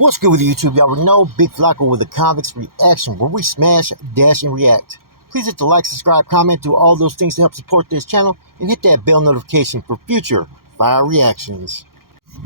What's good with YouTube? Y'all already know Big Flacco with the Convicts Reaction, where we smash, dash, and react. Please hit the like, subscribe, comment, do all those things to help support this channel, and hit that bell notification for future fire reactions.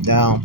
Now,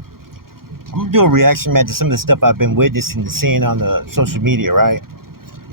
I'm gonna do a reaction, man, to some of the stuff I've been witnessing and seeing on the social media, right?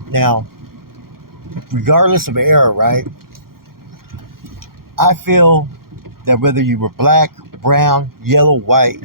Now, regardless of era, right? I feel that whether you were black, brown, yellow, white,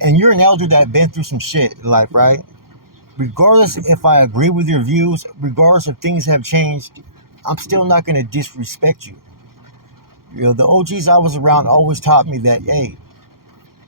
and you're an elder that been through some shit in life, right? Regardless if I agree with your views, regardless if things have changed, I'm still not going to disrespect you. You know, the OGs I was around always taught me that, hey,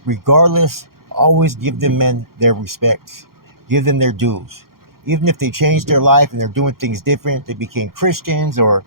regardless, always give them men their respects. Give them their dues. Even if they changed their life and they're doing things different, they became Christians or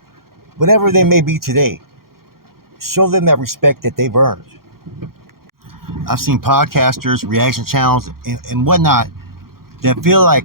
whatever they may be today, show them that respect that they've earned. I've seen podcasters, reaction channels, and whatnot that feel like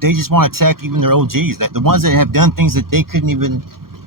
they just want to attack even their OGs, that the ones that have done things that they couldn't even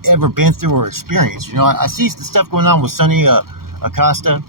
ever been through or experienced. You know, I see the stuff going on with Sonny Acosta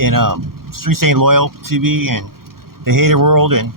and Street Saint Loyal TV and The Hater World, and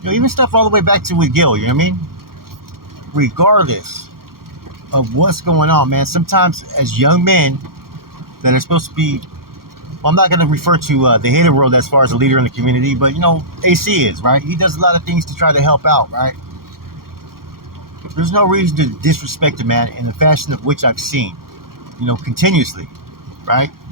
you know, even stuff all the way back to with Gil. You know what I mean? Regardless of what's going on, man, sometimes as young men that are supposed to be, well, I'm not going to refer to the Hater World as far as a leader in the community, but, you know, AC is, right? He does a lot of things to try to help out, right? There's no reason to disrespect a man in the fashion of which I've seen, you know, continuously, right?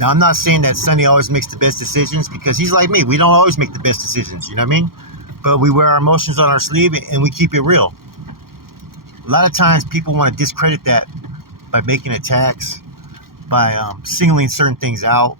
Now, I'm not saying that Sonny always makes the best decisions, because he's like me. We don't always make the best decisions, you know what I mean? But we wear our emotions on our sleeve and we keep it real. A lot of times people want to discredit that by making attacks, by singling certain things out,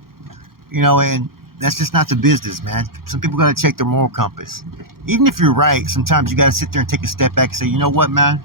you know, and that's just not the business, man. Some people got to check their moral compass. Even if you're right, sometimes you got to sit there and take a step back and say, you know what, man,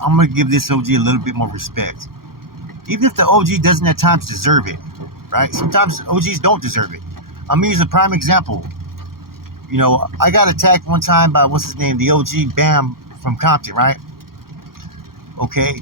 I'm going to give this OG a little bit more respect. Even if the OG doesn't at times deserve it, right? Sometimes OGs don't deserve it. I'm going to use a prime example. You know, I got attacked one time by, what's his name, the OG Bam from Compton, right? Okay.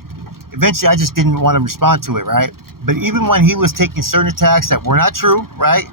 Eventually, I just didn't want to respond to it, right? But even when he was taking certain attacks that were not true, right,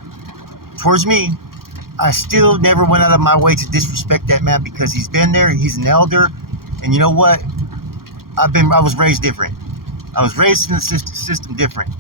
towards me, I still never went out of my way to disrespect that man, because he's been there, he's an elder, and you know what? I was raised different. I was raised in the system different.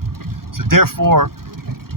So therefore,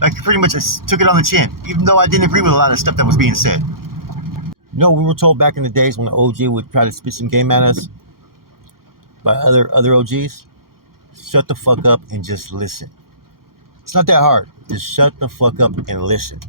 I pretty much took it on the chin, even though I didn't agree with a lot of stuff that was being said. You know, we were told back in the days when the OG would try to spit some game at us by other OGs, shut the fuck up and just listen. It's not that hard. Just shut the fuck up and listen.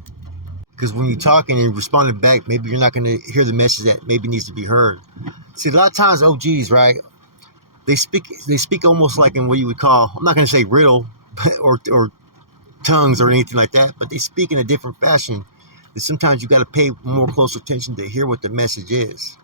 Because when you're talking and responding back, maybe you're not going to hear the message that maybe needs to be heard. See, a lot of times OGs, right, they speak almost like in what you would call, I'm not going to say riddle or tongues or anything like that, but they speak in a different fashion. And sometimes you got to pay more close attention to hear what the message is.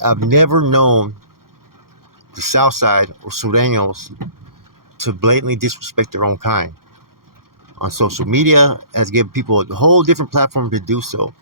I've never known the South Side or Sureños to blatantly disrespect their own kind. On social media has given people a whole different platform to do so.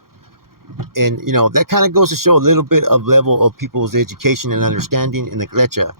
And, you know, that kind of goes to show a little bit of level of people's education and understanding in the Grecha.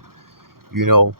You know,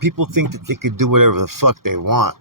people think that they could do whatever the fuck they want.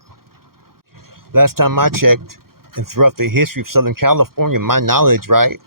Last time I checked, and throughout the history of Southern California, my knowledge, right,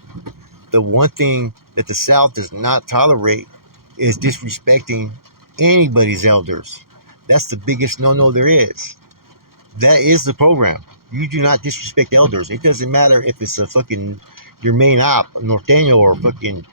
the one thing that the South does not tolerate is disrespecting anybody's elders. That's the biggest no-no there is. That is the program. You do not disrespect elders. It doesn't matter if it's a fucking your main op, Norteño, or fucking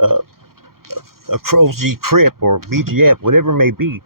a Crow G Crip or BGF, whatever it may be.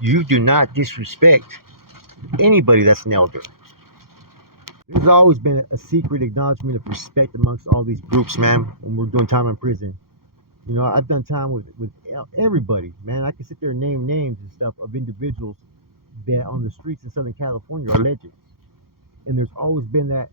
You do not disrespect anybody that's an elder. There's always been a secret acknowledgement of respect amongst all these groups, man, when we're doing time in prison. You know, I've done time with everybody, man. I can sit there and name names and stuff of individuals that on the streets in Southern California are legends. And there's always been that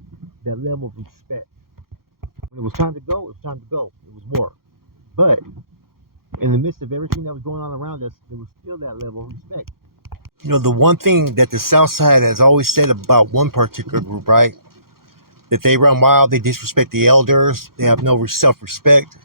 level of respect. When it was time to go, it was time to go. It was war. But in the midst of everything that was going on around us, there was still that level of respect. You know, the one thing that the South Side has always said about one particular group, right? That they run wild, they disrespect the elders, they have no self-respect.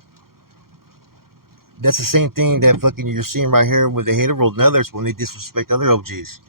That's the same thing that fucking you're seeing right here with the Hater World and others when they disrespect other OGs.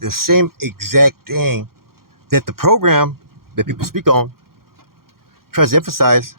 The same exact thing that the program that people speak on, tries to emphasize,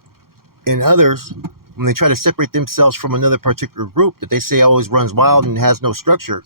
and others, when they try to separate themselves from another particular group that they say always runs wild and has no structure.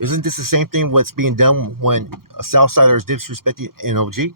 Isn't this the same thing what's being done when a Southsider is disrespecting an OG?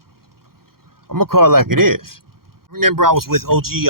I'm gonna call it like it is. I remember I was with OG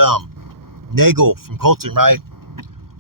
Nagel from Colton, right?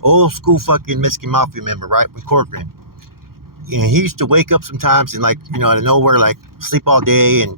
Old school fucking Mexican Mafia member, right? With Corcoran. And he used to wake up sometimes and like, out of nowhere, like sleep all day and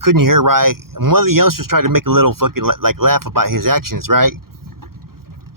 couldn't hear right. And one of the youngsters tried to make a little fucking like laugh about his actions, right?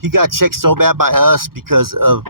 He got checked so bad by us because of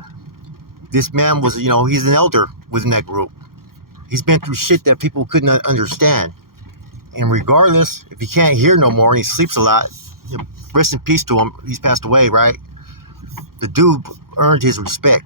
this man was, he's an elder within that group. He's been through shit that people couldn't understand. And regardless, if he can't hear no more and he sleeps a lot, rest in peace to him. He's passed away, right? The dude earned his respect,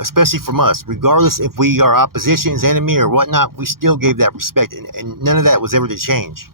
especially from us. Regardless if we are opposition's enemy or whatnot, we still gave that respect. And none of that was ever to change.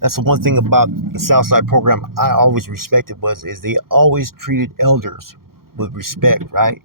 That's the one thing about the Southside program I always respected is they always treated elders with respect, right?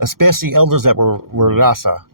Especially elders that were raza,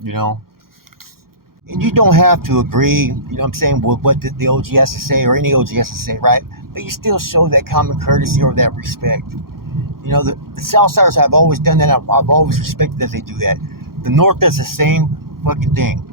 And you don't have to agree, with what the OG has to say or any OG has to say, right? But you still show that common courtesy or that respect. The Southsiders have always done that. I've always respected that they do that. The North does the same fucking thing.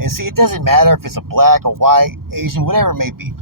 And see, it doesn't matter if it's a black, a white, Asian, whatever it may be.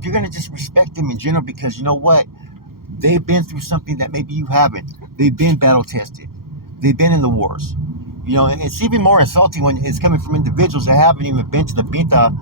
You're going to just respect them in general because you know what? They've been through something that maybe you haven't. They've been battle tested. They've been in the wars. And it's even more insulting when it's coming from individuals that haven't even been to the Pinta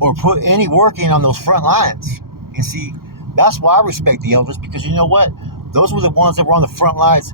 or put any work in on those front lines. And see, that's why I respect the elders because you know what? Those were the ones that were on the front lines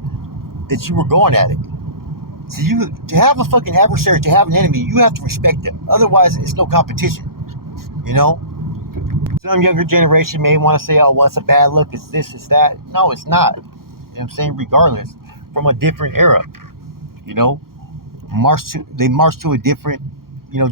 that you were going at it. So to have a fucking adversary, to have an enemy, you have to respect them. Otherwise, it's no competition. Some younger generation may want to say, oh, well, it's a bad look, it's this, it's that. No, it's not. I'm saying regardless, from a different era. They march to a different,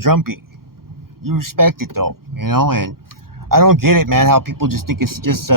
drum beat. You respect it though, and I don't get it, man, how people just think it's just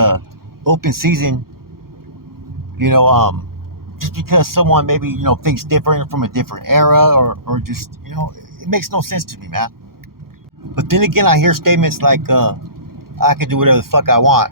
open season, just because someone maybe, thinks different from a different era or just, it makes no sense to me, man. But then again, I hear statements like, I can do whatever the fuck I want.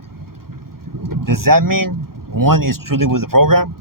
Does that mean one is truly with the program?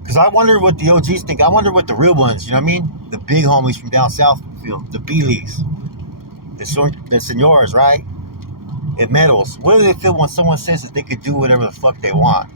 Because I wonder what the OGs think. I wonder what the real ones, the big homies from down south feel, the Bealeys, the senors, right? It medals. What do they feel when someone says that they could do whatever the fuck they want?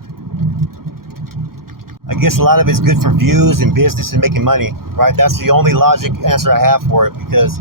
I guess a lot of it's good for views and business and making money, right? That's the only logic answer I have for it because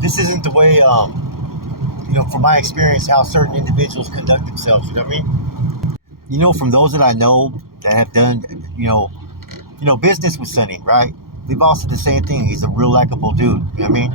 this isn't the way, from my experience, how certain individuals conduct themselves, you know what I mean? From those that I know that have done, business with Sonny, right? They've all said the same thing. He's a real likable dude, you know what I mean?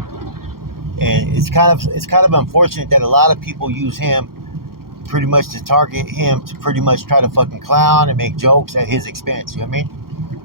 And it's kind of unfortunate that a lot of people use him pretty much to target him to pretty much try to fucking clown and make jokes at his expense, you know what I mean?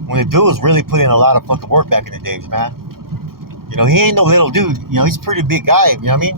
When the dude was really putting in a lot of fucking work back in the days, man. He ain't no little dude. He's a pretty big guy, you know what I mean?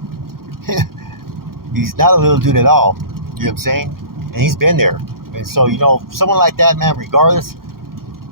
He's not a little dude at all, you know what I'm saying? And he's been there. And so, someone like that, man, regardless,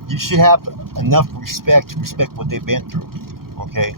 you should have enough respect to respect what they've been through, okay?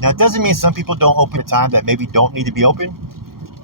Now, it doesn't mean some people don't open at a time that maybe don't need to be open.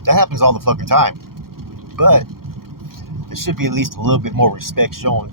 That happens all the fucking time. But there should be at least a little bit more respect shown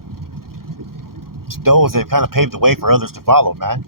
to those that kind of paved the way for others to follow, man.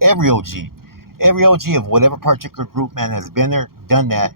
Every OG of whatever particular group, man, has been there, done that,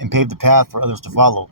and paved the path for others to follow.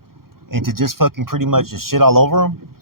And to just fucking pretty much just shit all over them,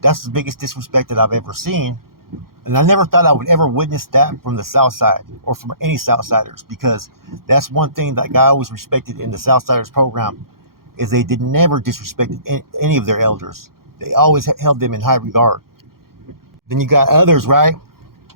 that's the biggest disrespect that I've ever seen. And I never thought I would ever witness that from the South Side or from any Southsiders, because that's one thing that I always respected in the Southsiders program is they did never disrespect any of their elders. They always held them in high regard. Then you got others, right,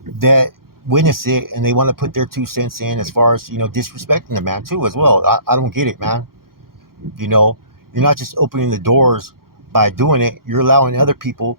that witness it and they want to put their 2 cents in as far as, disrespecting the man too as well. I don't get it, man. You're not just opening the doors by doing it. You're allowing other people,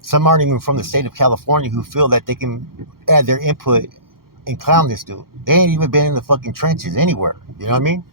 some aren't even from the state of California, who feel that they can add their input and clown this dude. They ain't even been in the fucking trenches anywhere. You know what I mean?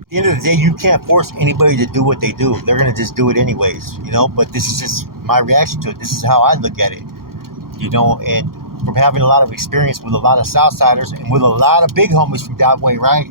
At the end of the day, you can't force anybody to do what they do. They're going to just do it anyways, But this is just my reaction to it. This is how I look at it, And from having a lot of experience with a lot of Southsiders and with a lot of big homies from that way, right?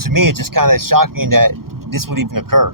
To me, it's just kind of shocking that this would even occur.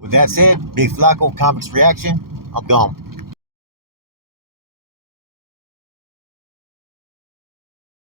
With that said, Big Flacco Comics Reaction, I'm gone.